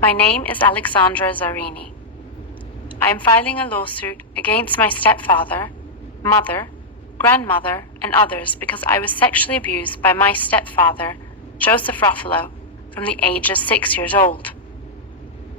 My name is Alexandra Zarini. I am filing a lawsuit against my stepfather, mother, grandmother, and others because I was sexually abused by my stepfather, Joseph Ruffalo, from the age of 6 years old.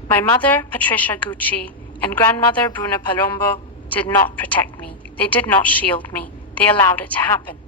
My mother, Patricia Gucci, and grandmother, Bruna Palombo, did not protect me. They did not shield me. They allowed it to happen.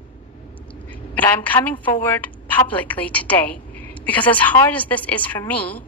But I'm coming forward publicly today because as hard as this is for me,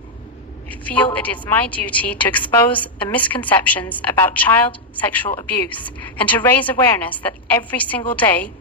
I feel it is my duty to expose the misconceptions about child sexual abuse and to raise awareness that every single day,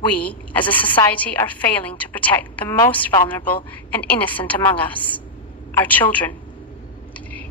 we, as a society, are failing to protect the most vulnerable and innocent among us, our children.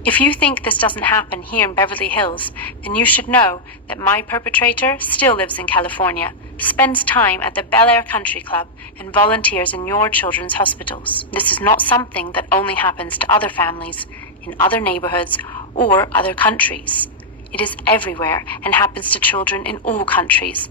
If you think this doesn't happen here in Beverly Hills, then you should know that my perpetrator still lives in California, spends time at the Bel Air Country Club, and volunteers in your children's hospitals. This is not something that only happens to other families in other neighborhoods or other countries. It is everywhere and happens to children in all countries,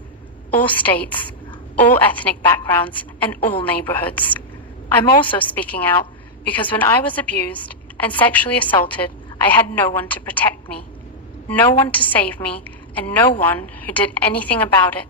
all states, all ethnic backgrounds, and all neighborhoods. I'm also speaking out because when I was abused and sexually assaulted, I had no one to protect me, no one to save me, and no one who did anything about it.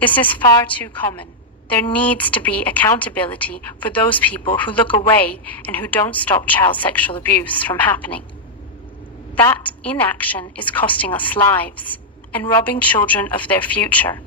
This is far too common. There needs to be accountability for those people who look away and who don't stop child sexual abuse from happening. That inaction is costing us lives and robbing children of their future.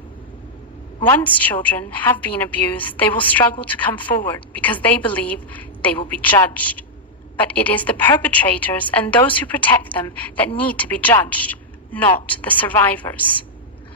Once children have been abused, they will struggle to come forward because they believe they will be judged. But it is the perpetrators and those who protect them that need to be judged, not the survivors.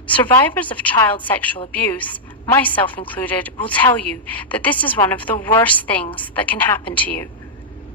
Survivors of child sexual abuse, myself included, will tell you that this is one of the worst things that can happen to you.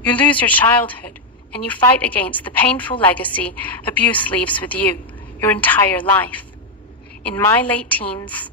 You lose your childhood, and you fight against the painful legacy abuse leaves with you your entire life. In my late teens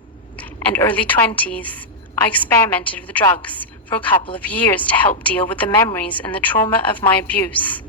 and early 20s, I experimented with drugs for a couple of years to help deal with the memories and the trauma of my abuse.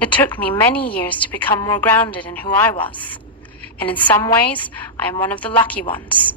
It took me many years to become more grounded in who I was, and in some ways, I am one of the lucky ones.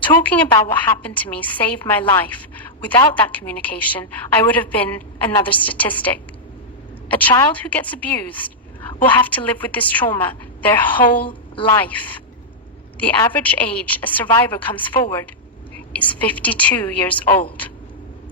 Talking about what happened to me saved my life. Without that communication, I would have been another statistic. A child who gets abused will have to live with this trauma their whole life. The average age a survivor comes forward is 52 years old.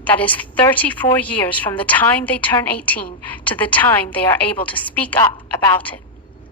That is 34 years from the time they turn 18 to the time they are able to speak up about it.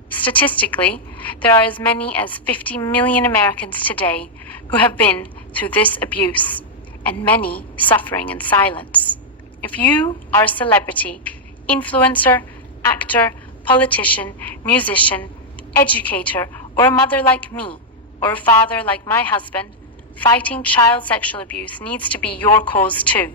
Statistically, there are as many as 50 million Americans today who have been through this abuse, and many suffering in silence. If you are a celebrity, influencer, actor, politician, musician, educator, or a mother like me, or a father like my husband, fighting child sexual abuse needs to be your cause too.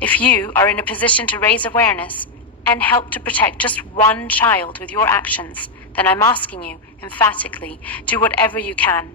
If you are in a position to raise awareness and help to protect just one child with your actions, then I'm asking you, emphatically, do whatever you can.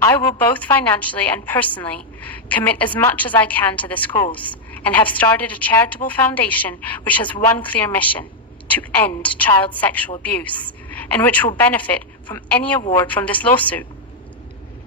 I will both financially and personally commit as much as I can to this cause, and have started a charitable foundation which has one clear mission: to end child sexual abuse, and which will benefit from any award from this lawsuit.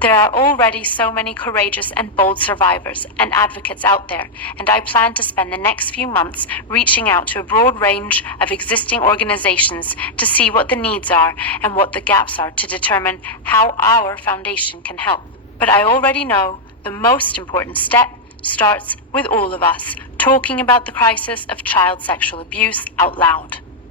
There are already so many courageous and bold survivors and advocates out there, and I plan to spend the next few months reaching out to a broad range of existing organizations to see what the needs are and what the gaps are to determine how our foundation can help. But I already know the most important step starts with all of us talking about the crisis of child sexual abuse out loud.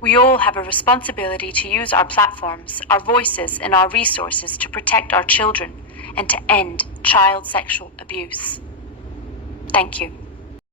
We all have a responsibility to use our platforms, our voices, and our resources to protect our children and to end child sexual abuse. Thank you.